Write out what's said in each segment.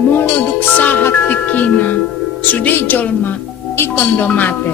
molo duksa hati kina sudai jolma ikon domate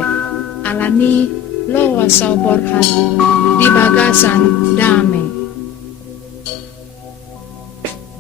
alani loa sauborhat di bagasan damai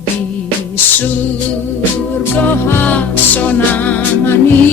di surga hasonamani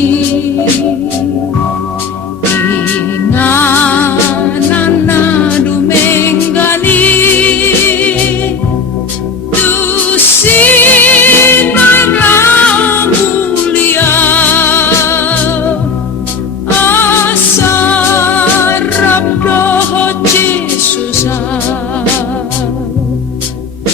inganana dumenggani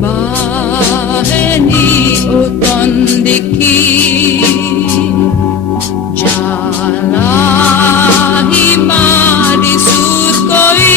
baheni uton diki jalahi madi surkoi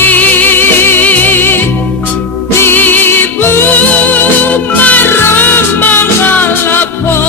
tibu maramangalapo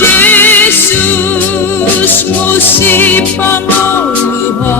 Jesus musipangoluha.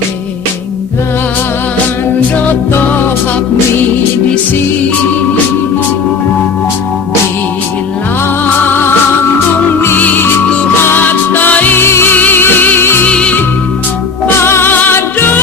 Dengan rotohap midisi di lambung itu hatai padoras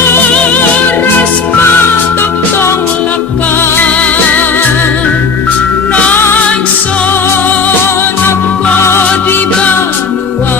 patok tong lakan nang sonat ko di banua